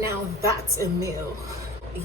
Now that's a meal.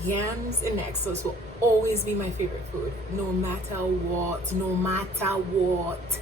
Yams and exos will always be my favorite food, no matter what, no matter what.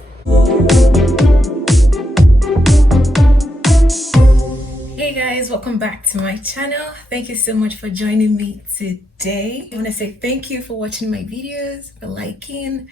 Hey guys, welcome back to my channel. Thank you so much for joining me today. I want to say thank you for watching my videos, for liking,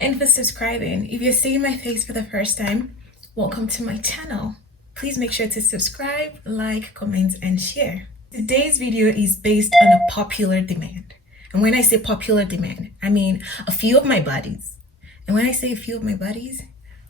and for subscribing. If you're seeing my face for the first time, welcome to my channel. Please make sure to subscribe, like, comment, and share. Today's video is based on a popular demand. And when I say popular demand, I mean a few of my buddies. And when I say a few of my buddies,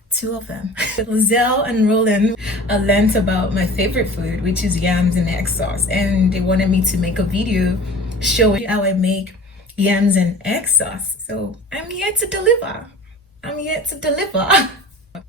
two of them. Lizelle and Roland learned about my favorite food, which is yams and egg sauce. And they wanted me to make a video showing how I make yams and egg sauce. So I'm here to deliver.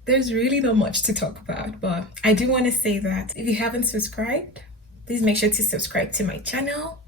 There's really not much to talk about, but I do want to say that if you haven't subscribed, please make sure to subscribe to my channel,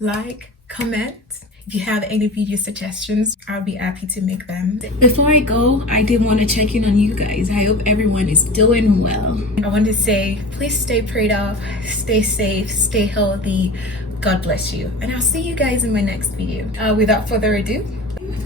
like, comment. If you have any video suggestions, I'll be happy to make them. Before I go, I did want to check in on you guys. I hope everyone is doing well. I want to say, please stay prayed up, stay safe, stay healthy. God bless you. And I'll see you guys in my next video. Without further ado,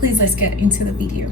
please let's get into the video.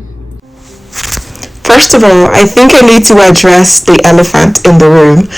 First of all, I think I need to address the elephant in the room.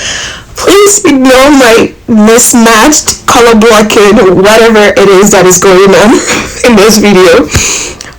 Please ignore my mismatched color blocking, whatever it is that is going on in this video.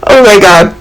Oh my god.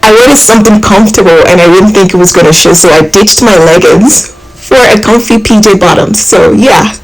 I wanted something comfortable and I didn't think it was going to show, so I ditched my leggings for a comfy PJ bottom. So yeah.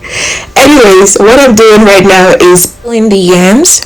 Anyways, what I'm doing right now is peeling the yams.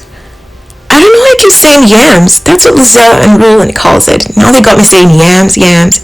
I don't know why I keep saying yams. That's what Lizelle and Roland calls it. Now they got me saying yams. Anyways,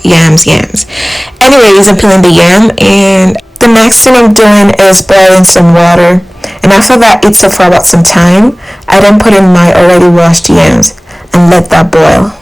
I'm peeling the yam, and the next thing I'm doing is boiling some water. And after that heats up for about some time, I then put in my already washed yams and let that boil.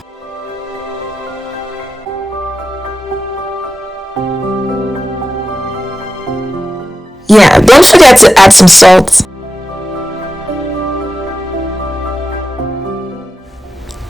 Yeah, don't forget to add some salt.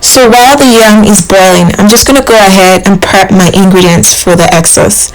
So while the yam is boiling, I'm just going to go ahead and prep my ingredients for the egg sauce.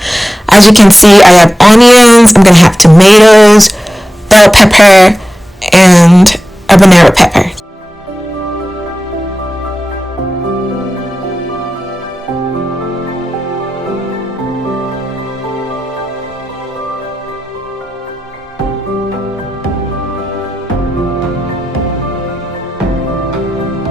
As you can see, I have onions, I'm going to have tomatoes, bell pepper, and habanero pepper.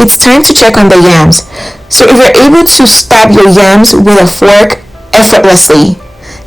It's time to check on the yams. So if you're able to stab your yams with a fork effortlessly,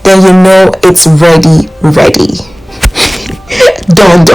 then you know it's ready. Done.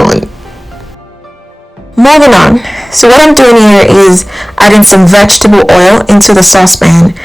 Moving on. So what I'm doing here is adding some vegetable oil into the saucepan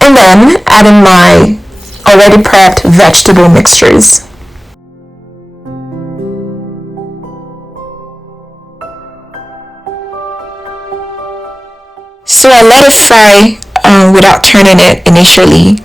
and then adding my already prepped vegetable mixtures. So I let it fry without turning it initially,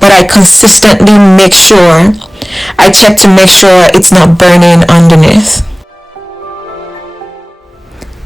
but I consistently make sure, I check to make sure it's not burning underneath.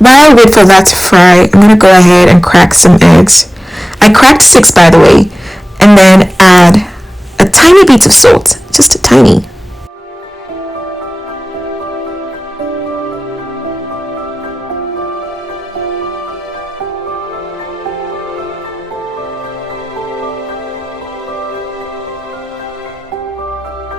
While I wait for that to fry, I'm going to go ahead and crack some eggs. I cracked 6 by the way, and then add a tiny bit of salt, just a tiny.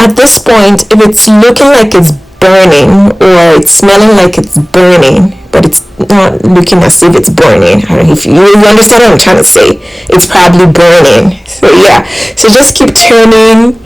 At this point, if it's looking like it's burning or it's smelling like it's burning, but it's not looking as if it's burning, I don't know if you understand what I'm trying to say. It's probably burning. So yeah, so just keep turning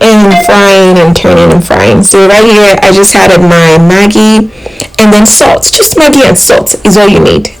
and frying and turning and frying. So right here, I just added my Maggi and then salt. Just Maggi and salt is all you need.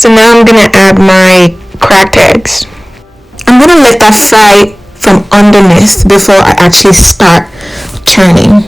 So now I'm gonna add my cracked eggs. I'm gonna let that fry from underneath before I actually start turning.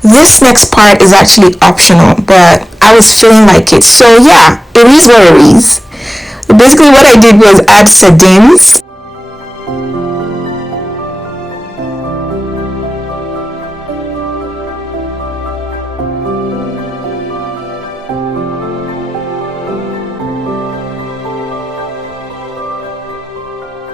This next part is actually optional, but I was feeling like it. So yeah, it is what it is. Basically what I did was add sardines.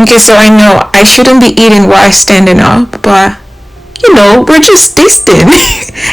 Okay, so I know I shouldn't be eating while standing up, but we're just tasting.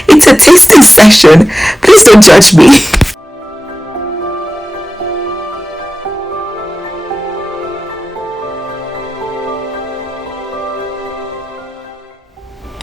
It's a tasting session. Please don't judge me.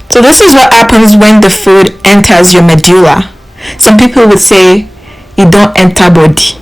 So this is what happens when the food enters your medulla. Some people would say it don't enter body.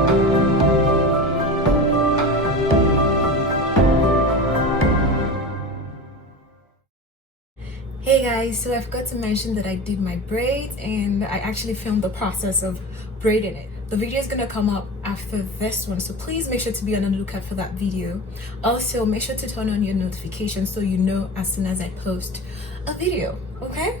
Hey guys, so I forgot to mention that I did my braids and I actually filmed the process of braiding it. The video is gonna come up after this one, so please make sure to be on the lookout for that video. Also, make sure to turn on your notifications so you know as soon as I post a video, okay?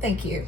Thank you.